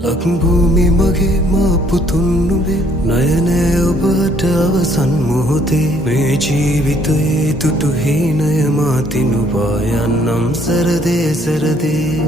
ලක්භූමි මගේ මා පුතුන් නුඹේ නයනය ඔබට අවසන් මොහොතේ මේ ජීවිතයේ තුටු හීනය මා තිනුවා යන්නම් සරදේ සරදේ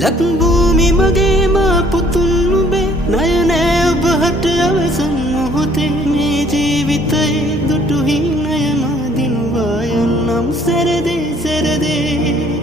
ලක්භූමි මගේ මා පුතුන් නුඹේ නයනය ඔබට අවසන් මොහොතේ මේ ජීවිතයේ දුටු හීනය මා දිනුවා යන්නම් සරදේ සරදේ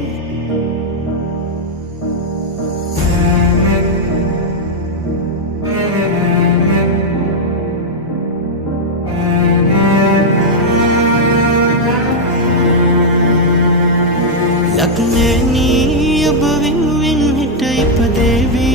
ලක්මෑණී ඔබ වෙනුවෙන් හිට ඉපදේවි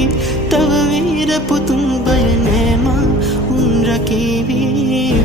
තව වීර පුතුන් බය නෑ මා උන් රකීවි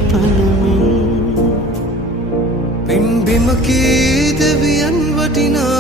පනමින් පින්බිමකී දෙවියන් වටිනා